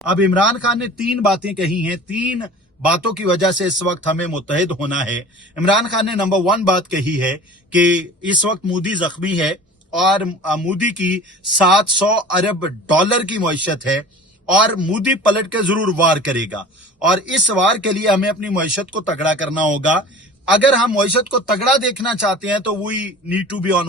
अब इमरान खान ने 3 बातें कही हैं, 3 बातों की वजह से इस वक्त हमें मुत्तहिद होना है। इमरान खान ने नंबर 1 बात कही है कि इस वक्त मोदी जख्मी है और मोदी की 700 अरब डॉलर की मईशत है और मोदी पलट के जरूर वार करेगा और इस वार के लिए हमें अपनी मईशत को तगड़ा करना होगा। अगर हम मईशत को तगड़ा देखना चाहते हैं तो we need to be on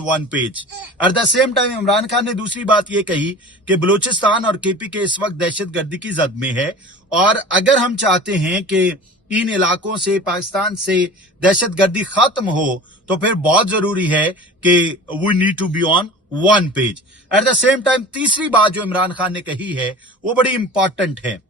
one page. At the same time Imran Khan ने दूसरी बात यह कही कि बलूचिस्तान और केपी के इस वक्त दहशतगर्दी की जद में है और अगर हम चाहते हैं कि इन इलाकों से पाकिस्तान से दहशतगर्दी खत्म हो तो फिर बहुत जरूरी है कि we need to be on one page. At the same time तीसरी बात जो इमरान खान ने कही है वो बड़ी इंपॉर्टेंट है।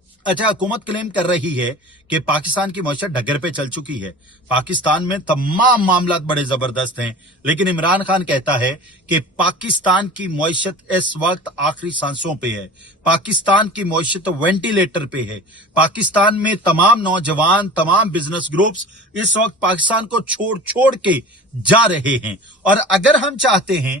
अच्छा, हुकूमत क्लेम कर रही है कि पाकिस्तान की मईशत ढगर पे चल चुकी है, पाकिस्तान में तमाम मामला बड़े जबरदस्त हैं, लेकिन इमरान खान कहता है कि पाकिस्तान की मईशत इस वक्त आखिरी सांसों पे है, पाकिस्तान की मईशत वेंटिलेटर पे है, पाकिस्तान में तमाम नौजवान, तमाम बिजनेस ग्रुप्स इस वक्त पाकिस्तान को छोड़ छोड़ के जा रहे हैं और अगर हम चाहते हैं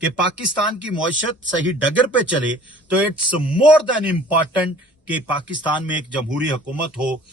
कि पाकिस्तान की मईशत सही डगर पे चले तो इट्स मोर देन इंपॉर्टेंट कि पाकिस्तान में एक जमहूरी हुकूमत हो